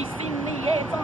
piscine liée, ça.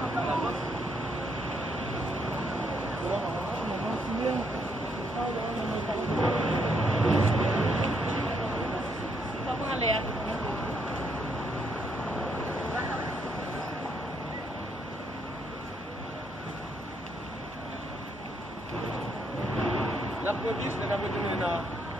La police n'a pas donné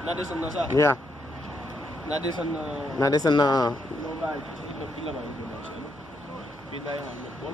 na descendre ça. Yeah. Na descendre. Na descend na. No bag. No pila ba yung na siya. Pita yung ano po.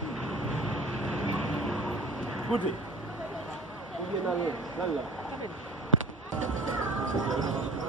Good. Hindi na rin. Lala.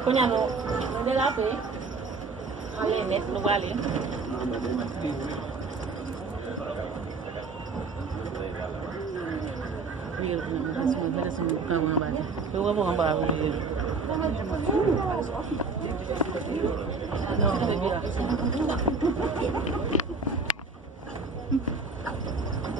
Kunya mo, hindi lapi. Ale, net no wali. Mira, semua kawan abad. Lu apa ngapa aku ni?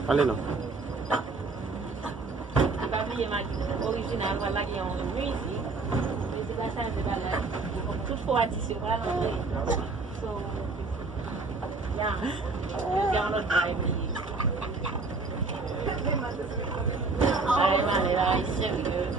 Allez non. Tapi yang original lagi yang music. Music asal sebenarnya. Toutefois d'ici voilà. So, yeah. Jangan lupa ini. Saya mana lah serius.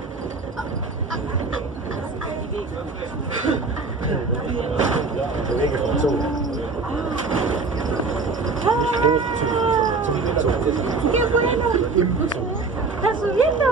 ¡Qué bueno! ¡Está subiendo!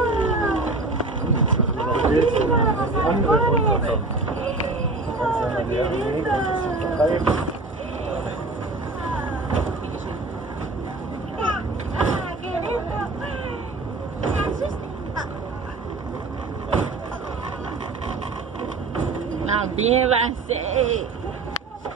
Non, bien avancé.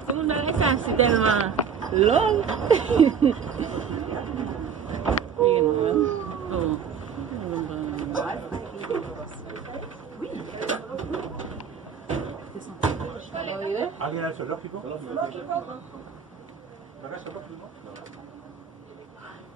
Tout le monde ça, c'est tellement long.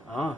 Ah.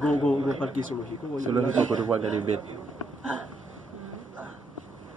Go parquer sur le Mexico. Sur le Mexico, tu vois regarder bêtes.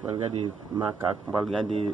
On va regarder macaques, on va regarder.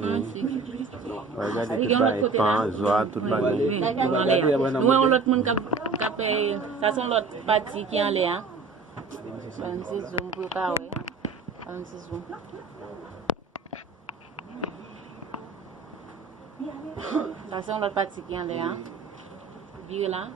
On va regarder tout ça, pan, joie, tout ça. Nous avons l'autre monde qui a payé. Ça sont l'autre partie qui est en l'air. On se zoom pour le on se zoom. Ça c'est l'autre partie qui est en l'air. Vire là.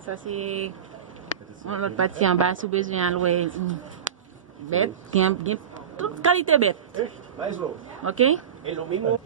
Ça c'est l'autre partie en bas sous besoin de louer bête qui a toute qualité bête. OK? Et lo mismo.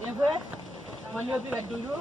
Bien vrai? Moi, je vais avec Doudou.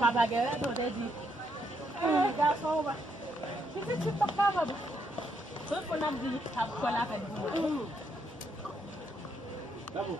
Papa Guerre, on t'a dit. Garçon, c'est pas grave. Tout le monde a dit, à quoi la fête vous? Bravo.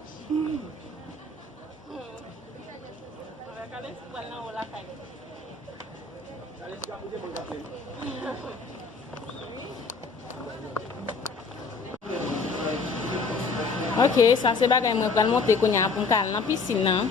Ok, ça c'est bagay moi pral monter konya pour kal dans piscine nan.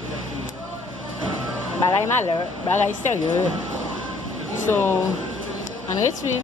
Bagay malheur, bagay sérieux. So, on retrouve.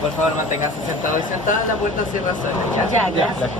Por favor, manténgase sentado y sentada, la puerta cierra sola. Ya, gracias.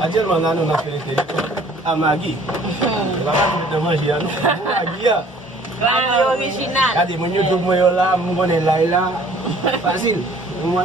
Ayer manano na ferreteria a Magui. Ela vai manger no Magui. Claro, original. Kadi mo YouTube mo yola mo ngone Laila. Fácil. Mo.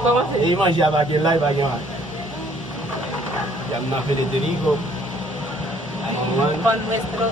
¿Cómo se E manger a Magui live ba nyawa. Ya na ferreteria ko. Con nuestro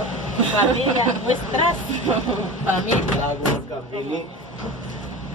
familia, nuestras familias. Lago kabili.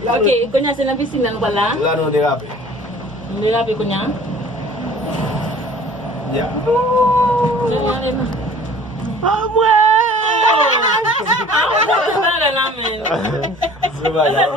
Ok, konya sa piscina wala? Lano de gape. Hindi gabi konya. Ya. Jangan. Ah, buat. Aku tak tahu nama. C'est pas grave.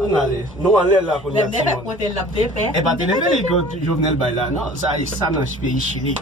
On allait. Nous on est là pour dire Simon. Et pas téléphoner que Jovenel bail là. Non, ça dans le pays Chili.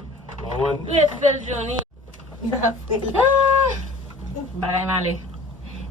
Bagay male.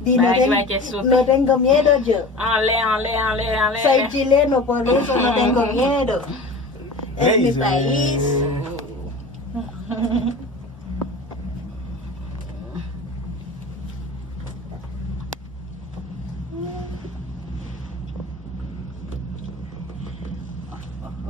Di No tengo miedo yo. Ale. Soy chileno, por eso no tengo miedo. Es mi país.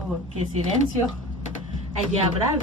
Oh, qué silencio. Hay que hablar.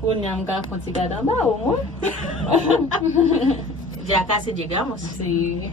Kunyamka considerada bom. Ya casi llegamos. Sí.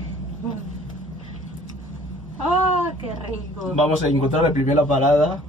Oh, qué rico. Vamos a encontrar la primera parada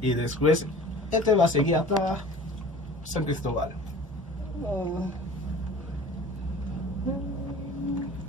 y después este va a seguir hasta San Cristóbal.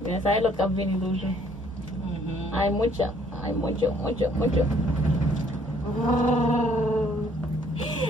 Ya sabes lo que ha venido hoy. Hay mucho.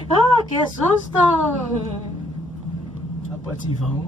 Oh, qué susto. A partir vamos.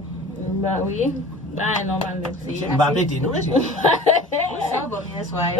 Bah oui. Bah normal. Sí. Va a pedir, ¿no es? Eso, con eso ahí.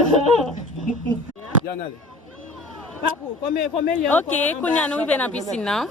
Ya nada. Ok, kunya nou ive nan piscine nan.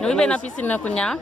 Nou ive nan piscine nan kunya.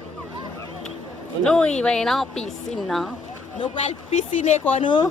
Nou ive nan piscine nan. Nou pral piscine kon nou.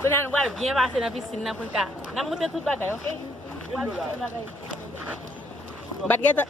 Kunya nou wale bien pase nan piscine nan pou nka. Nan moute tout bagay, ok? Bat geto.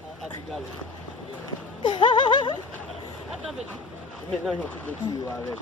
Maintenant, je vais te dire avec.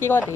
Ki kote?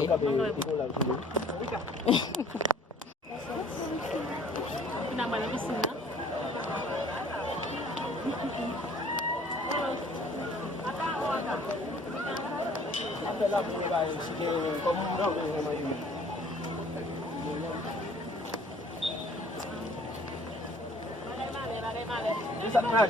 Kunya wale piscine nan.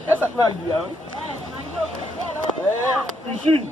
Essa nagui, hein? Piscine.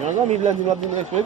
Non, non, mais il a dit de respect.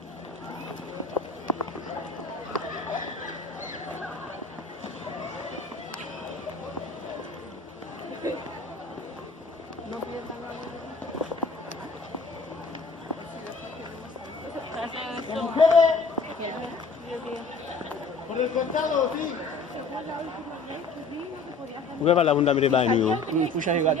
Pourquoi pas la bunda me débat nous? Puxa regado.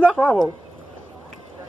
D'accord.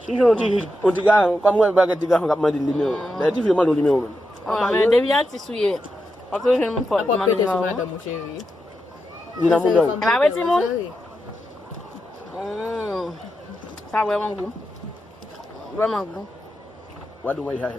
Si je dis, on dit comme moi, baguette de gars, on va dire numéro. Mais tu fais mal au numéro même. Oh, mais devia ti souye. Parce que je ne me porte pas. mon chéri. Il a mon don. Ah ouais, Simon? Ça vraiment goût. Vraiment goût. What do I have?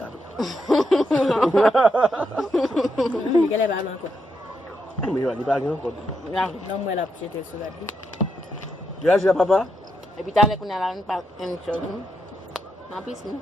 Quelle est la main quoi? Mais il va pas encore. Non, moi la petite sur la vie. Gracias, papa. Et puis t'as les qu'on a là une chose. En piscine.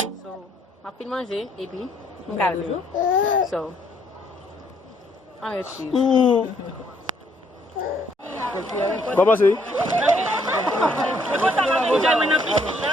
So, on peut manger et puis on garde. So, on excuse. Comment c'est? C'est quoi ça va manger dans la piscine là?